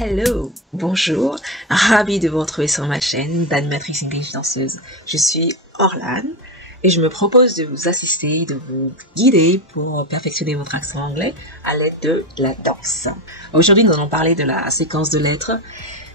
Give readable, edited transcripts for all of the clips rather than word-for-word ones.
Hello, bonjour, ravi de vous retrouver sur ma chaîne d'animatrice English danseuse. Je suis Orlan et je me propose de vous assister, de vous guider pour perfectionner votre accent anglais à l'aide de la danse. Aujourd'hui, nous allons parler de la séquence de lettres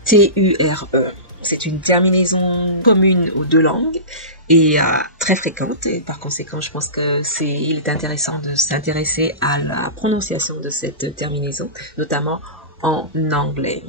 T-U-R-E. C'est une terminaison commune aux deux langues et très fréquente. Et par conséquent, je pense que il est intéressant de s'intéresser à la prononciation de cette terminaison, notamment en anglais.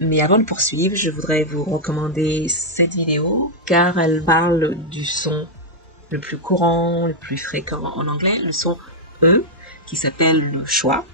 Mais avant de poursuivre, je voudrais vous recommander cette vidéo car elle parle du son le plus courant, le plus fréquent en anglais, le son E qui s'appelle le schwa.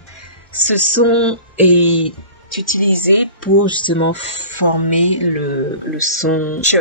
Ce son est utilisé pour justement former le son ch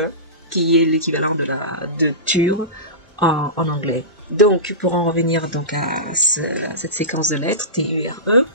qui est l'équivalent de tur en anglais. Donc pour en revenir donc à cette séquence de lettres T-U-R-E,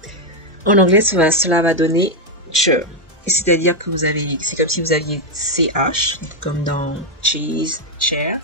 en anglais, cela va donner ch. C'est-à-dire que c'est comme si vous aviez ch, comme dans cheese, chair,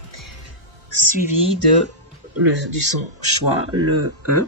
suivi du son schwa, le e,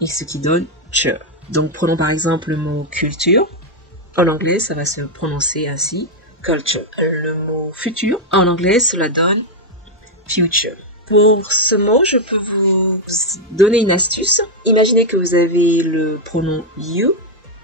et ce qui donne ch. Donc, prenons par exemple le mot culture. En anglais, ça va se prononcer ainsi, culture. Le mot futur, en anglais, cela donne future. Pour ce mot, je peux vous donner une astuce. Imaginez que vous avez le pronom you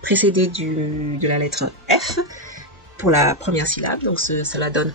précédé de la lettre F pour la première syllabe. Donc cela donne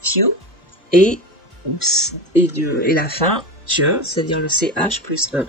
few et la fin ch, c'est-à-dire le ch plus e.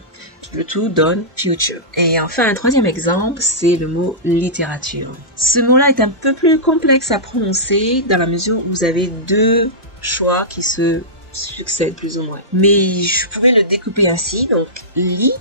Le tout donne future. Et enfin, un troisième exemple, c'est le mot littérature. Ce mot-là est un peu plus complexe à prononcer dans la mesure où vous avez deux choix qui se succède plus ou moins. Mais je pouvais le découper ainsi, donc li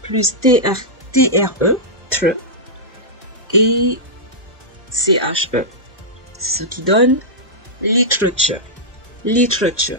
plus T-R-E, tr, et C-H-E, ce qui donne literature. Literature.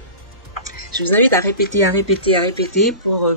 Je vous invite à répéter pour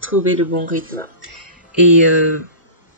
trouver le bon rythme. Et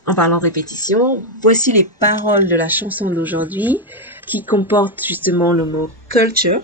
en parlant de répétition, voici les paroles de la chanson d'aujourd'hui qui comporte justement le mot culture.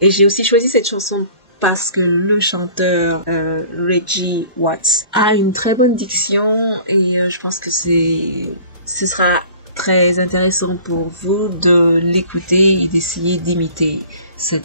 Et j'ai aussi choisi cette chanson parce que le chanteur Reggie Watts a une très bonne diction et je pense que ce sera très intéressant pour vous de l'écouter et d'essayer d'imiter sa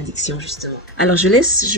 diction justement. Alors je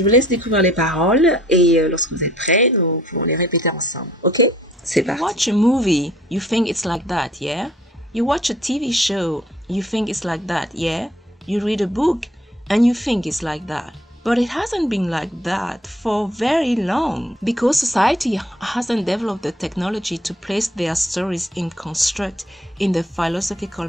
vous laisse découvrir les paroles et lorsque vous êtes prêts, nous pouvons les répéter ensemble. Ok? C'est parti. You watch a movie, you think it's like that, yeah? You watch a TV show, you think it's like that, yeah? You read a book, and you think it's like that. But it hasn't been like that for very long because society hasn't developed the technology to place their stories in construct in the philosophical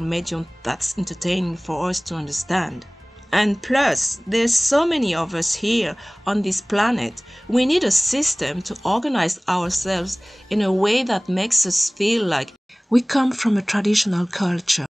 medium that's entertaining for us to understand. And plus, there's so many of us here on this planet. We need a system to organize ourselves in a way that makes us feel like we come from a traditional culture.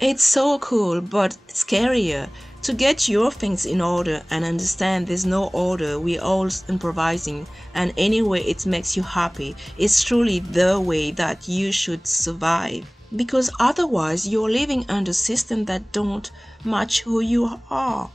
It's so cool, but scarier to get your things in order and understand there's no order, we're all improvising, and anyway it makes you happy. It's truly the way that you should survive. Because otherwise you're living under systems that don't match who you are.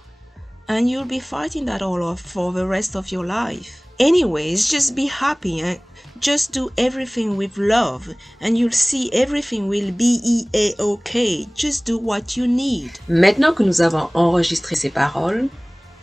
And you'll be fighting that all off for the rest of your life. Anyways, just be happy and just do everything with love and you'll see everything will be okay. Just do what you need. Maintenant que nous avons enregistré ces paroles,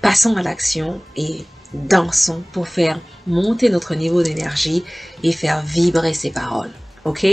passons à l'action et dansons pour faire monter notre niveau d'énergie et faire vibrer ces paroles. Ok?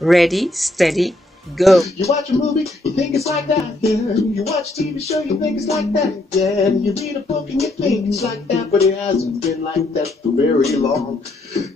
Ready, steady, go. You watch a movie, you think it's like that, yeah. You watch a TV show, you think it's like that, yeah. You read a book and you think it's like that, but it hasn't been like that for very long.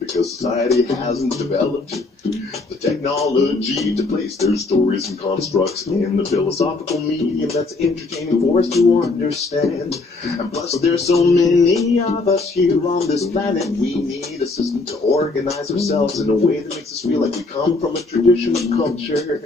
Because society hasn't developed the technology to place their stories and constructs in the philosophical medium that's entertaining for us to understand. And plus there's so many of us here on this planet, we need a system to organize ourselves in a way that makes us feel like we come from a traditional culture.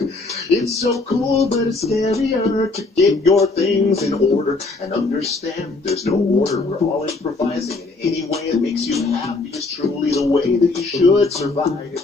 It's so cool, but it's scarier to get your things in order and understand there's no order. We're all improvising, and any way that makes you happy is truly the way that you should survive.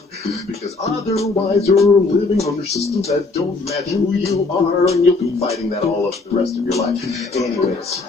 Because otherwise you're living under systems that don't match who you are, and you'll be fighting that all up the rest of your life. Anyways,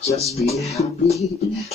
just be happy.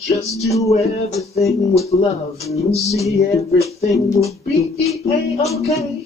Just do everything with love and you'll see everything will be okay.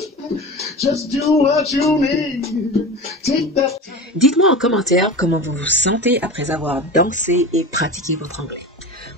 Just do what you need. Take that time. Dites-moi en commentaire comment vous vous sentez après avoir dansé et pratiqué votre anglais.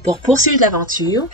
Pour poursuivre l'aventure,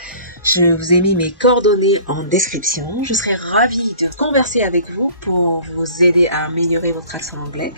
je vous ai mis mes coordonnées en description. Je serai ravie de converser avec vous pour vous aider à améliorer votre accent anglais.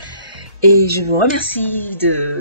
Et je vous remercie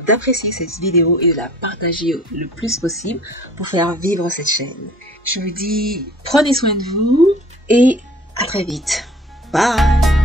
d'apprécier cette vidéo et de la partager le plus possible pour faire vivre cette chaîne. Je vous dis, prenez soin de vous et à très vite. Bye!